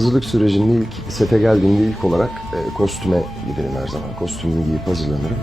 hazırlık sürecinde ilk sete geldiğimde ilk olarak kostüme giderim her zaman. Kostümümü giyip hazırlanırım.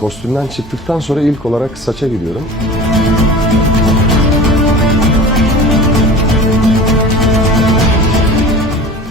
Kostümden çıktıktan sonra ilk olarak saça gidiyorum.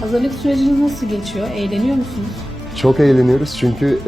Hazırlık süreciniz nasıl geçiyor? Eğleniyor musunuz? Çok eğleniyoruz çünkü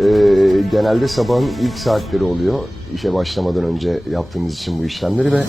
genelde sabahın ilk saatleri oluyor. İşe başlamadan önce yaptığımız için bu işlemleri ve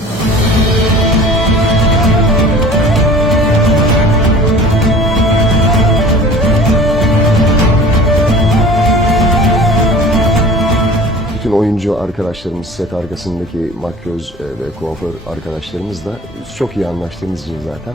bütün oyuncu arkadaşlarımız, set arkasındaki makyöz ve kuaför arkadaşlarımız da çok iyi anlaştığımız için zaten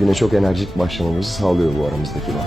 güne çok enerjik başlamamızı sağlıyor bu aramızdaki bağ.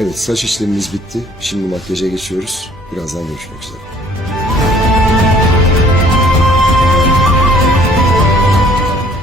Evet, saç işlemimiz bitti. Şimdi makyaja geçiyoruz. Birazdan görüşmek üzere.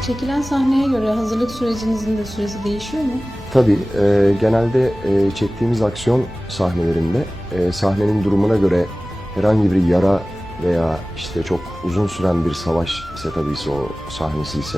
Çekilen sahneye göre hazırlık sürecinizin de süresi değişiyor mu? Tabii, genelde çektiğimiz aksiyon sahnelerinde sahnenin durumuna göre herhangi bir yara veya işte çok uzun süren bir savaş ise tabii ise o sahnesi ise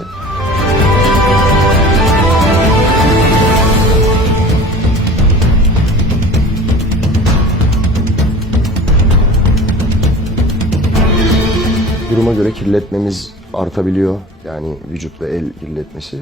duruma göre kirletmemiz artabiliyor. Yani vücut ve el kirletmesi,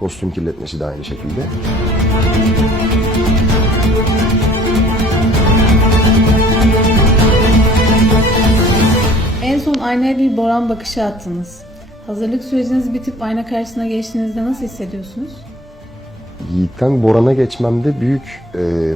kostüm kirletmesi de aynı şekilde. En son aynaya bir Boran bakışı attınız. Hazırlık süreciniz bitip ayna karşısına geçtiğinizde nasıl hissediyorsunuz? Yiğit'ten Boran'a geçmemde büyük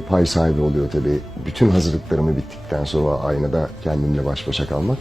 pay sahibi oluyor tabii. Bütün hazırlıklarımı bittikten sonra aynada kendimle baş başa kalmak.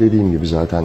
Dediğim gibi zaten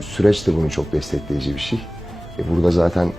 süreç de bunu çok destekleyici bir şey. Burada zaten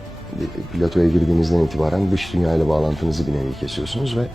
platoya girdiğinizden itibaren dış dünyayla bağlantınızı bir nevi kesiyorsunuz ve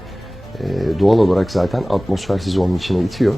doğal olarak zaten atmosfer sizi onun içine itiyor.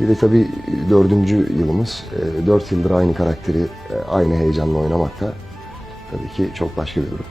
Bir de tabii 4. yılımız, 4 yıldır aynı karakteri aynı heyecanla oynamak da tabii ki çok başka bir durum.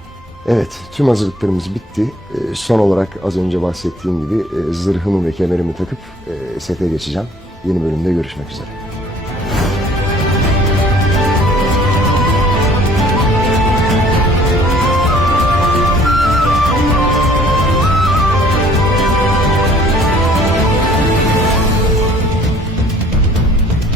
Evet, tüm hazırlıklarımız bitti. Son olarak az önce bahsettiğim gibi zırhımı ve kemerimi takıp sete geçeceğim. Yeni bölümde görüşmek üzere.